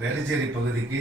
வேளச்சேரி பகுதிக்கு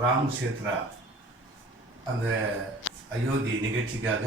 ராம் சேத்ரா அந்த அயோத்தி நிகழ்ச்சிக்காக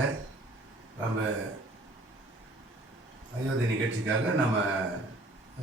நம்ம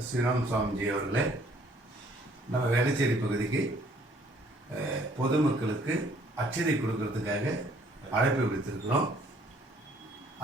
ஸ்ரீராம் சுவாமிஜி அவர்களே நம்ம வேளச்சேரி பகுதிக்கு பொதுமக்களுக்கு அச்சதை கொடுக்கறதுக்காக அழைப்பு விடுத்திருக்கிறோம்.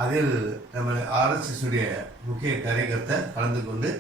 அதில் நம்ம ஆர்எஸ்எஸ்னுடைய முக்கிய காரியகர்த்தா கலந்து கொண்டு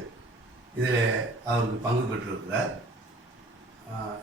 இதில் அவருக்கு பங்கு பெற்றிருக்கிறார்.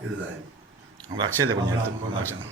இதுதான் அவங்க அக்ஷயத்தை கொஞ்சம் எடுத்து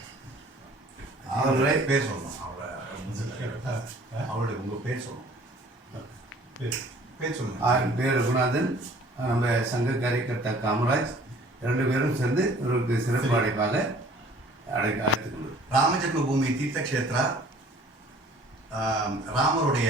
அவர்களே பேர் சொல்லணும். அவருடைய உங்கள் பேர் சொல்லணும். பேர் சொல்லுங்கள். பேர் ரகுநாதன், நம்ம சங்க காரியகர்த்தா காமராஜ், 2 பேரும் சேர்ந்து இவருக்கு சிறப்பு அழைப்பாக அழைத்துக் கொள்ளும். ராமஜென்ம பூமி தீர்த்தக்ஷேத்ரா ராமருடைய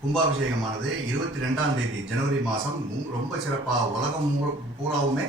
கும்பாபிஷேகமானது 22ஆம் தேதி ஜனவரி மாதம் ரொம்ப சிறப்பாக உலகம் பூராவுமே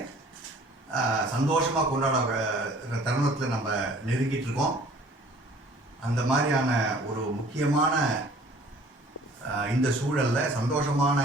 சந்தோஷமாக கொண்டாட தருணத்தில் நம்ம நெருங்கிட்டு இருக்கோம். அந்த மாதிரியான ஒரு முக்கியமான இந்த சூழலில் சந்தோஷமான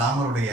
ராமருடைய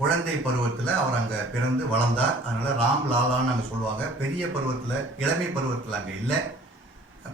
குழந்தை பருவத்தில் அவர் அங்கே பிறந்து வளர்ந்தார். அதனால் ராம் லாலான்னு அங்கே சொல்லுவாங்க. பெரிய பருவத்தில், இளமை பருவத்தில் அங்கே இல்லை,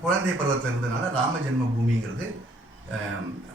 குழந்தை பருவத்தில் இருந்ததுனால ராம ஜென்ம பூமிங்கிறது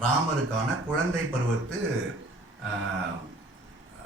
ராமருக்கான குழந்தை பருவத்து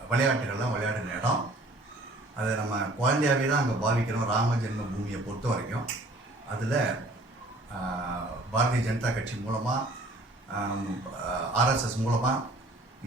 விளையாட்டுகள்லாம் விளையாடுற இடம். அதை நம்ம குழந்தையாகவே தான் அங்கே பாவிக்கிறோம் ராம ஜென்ம பூமியை பொறுத்த வரைக்கும். அதில் பாரதிய ஜனதா கட்சி மூலமாக, ஆர்எஸ்எஸ் மூலமாக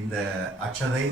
இந்த அக்ஷதை,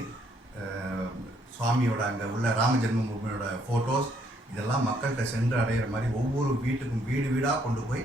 சுவாமியோட அங்கே உள்ள ராம ஜென்ம பூமியோட ஃபோட்டோஸ் இதெல்லாம் மக்கள்கிட்ட சென்று அடைகிற மாதிரி ஒவ்வொரு வீட்டுக்கும் வீடு வீடாக கொண்டு போய்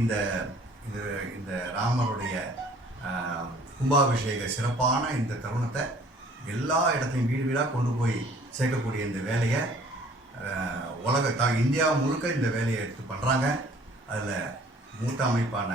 இந்த இந்த ராமருடைய கும்பாபிஷேக சிறப்பான இந்த தருணத்தை எல்லா இடத்துலையும் வீடு வீடாக கொண்டு போய் சேர்க்கக்கூடிய இந்த வேலையை இந்தியா முழுக்க இந்த வேலையை எடுத்து பண்ணுறாங்க. அதில் மூத்த அமைப்பான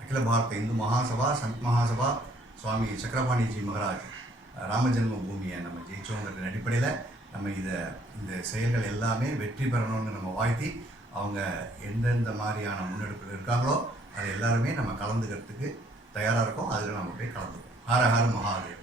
அகில பாரத இந்து மகாசபா, சந்த் மகாசபா, சுவாமி சக்கரபாணிஜி மகாராஜ் ராமஜென்ம பூமியை நம்ம ஜெயிச்சோங்கிற அடிப்படையில் நம்ம இந்த செயல்கள் எல்லாமே வெற்றி பெறணும்னு நம்ம வாழ்த்தி, அவங்க எந்தெந்த மாதிரியான முன்னெடுப்பில் இருக்காங்களோ அதை எல்லாருமே நம்ம கலந்துக்கிறதுக்கு தயாராக இருக்கோம். அதில் நம்ம போய் கலந்துக்கோம். ஹர ஹர மகாதேவ்.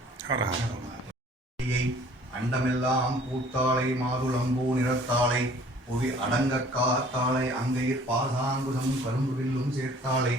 அண்டமெல்லாம் பூத்தாளை மாதுளம்பூ நிறத்தாளை புவி அடங்க காத்தாளை அங்கையில் பாசாங்குசம் கரும்புவில்லும் சேர்த்தாளை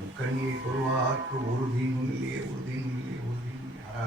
முக்கண்ணியை கொருவாற்று ஒரு தீங்கும் இல்லையே, ஒரு தீங்கும் இல்லையே, ஒரு தீங்கும் இல்லையே. ஹர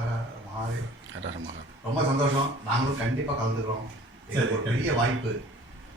ஹர மகாதேவ். ரொம்ப சந்தோஷம். நாங்களும் கண்டிப்பாக கலந்துக்கிறோம். இது ஒரு பெரிய வாய்ப்பு.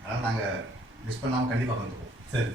அதனால் நாங்கள் மிஸ் பண்ணாமல் கண்டிப்பாக கலந்துக்குவோம். சரி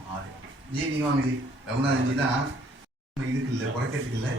மகாதேவ் ஜி. நீங்கள் வாங்க ஜி. ரகுநாதன் ஜி தான் இதுக்கு இல்லை, குறைக்கிறதுக்கு இல்லை.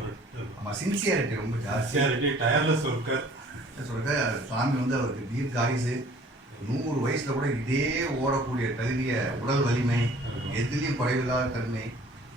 ஆமாம், சின்சியாரிட்டி ரொம்ப ஜாஸ்தியாரிட்டி, டயர்லெஸ் ஒர்க்கர். சுவாமி அவருக்கு தீர்க்காயுசு, 100 வயசில் கூட இதே ஓடக்கூடிய தகுதிய உடல் வலிமை, எதுலேயும் குறைவில்லாத தன்மை,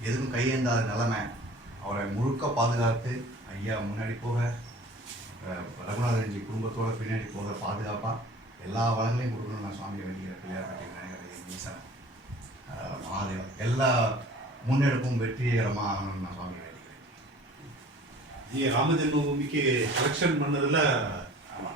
எதுவும் கையேந்தாத நிலைமை, அவரை முழுக்க பாதுகாத்து ஐயா முன்னாடி போக, ரகுநாதன்ஜி குடும்பத்தோடு பின்னாடி போக பாதுகாப்பாக எல்லா வளங்களையும் கொடுக்கணும்னு நான் சுவாமியை வேண்டிய பிள்ளையார் ஈசன் மகாதேவன் எல்லா முன்னெடுப்பும் வெற்றிகரமாக ஆகணும்னு நான் சுவாமியை வேண்டிக்கிறேன். ராமஜென்ம பூமிக்கு கலெக்ஷன் பண்ணதில்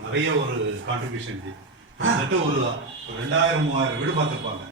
நிறைய ஒரு கான்ட்ரிபியூஷன் கிட்டத்தட்ட ஒரு 2000-3000 வீடு பார்த்துருப்பாங்க.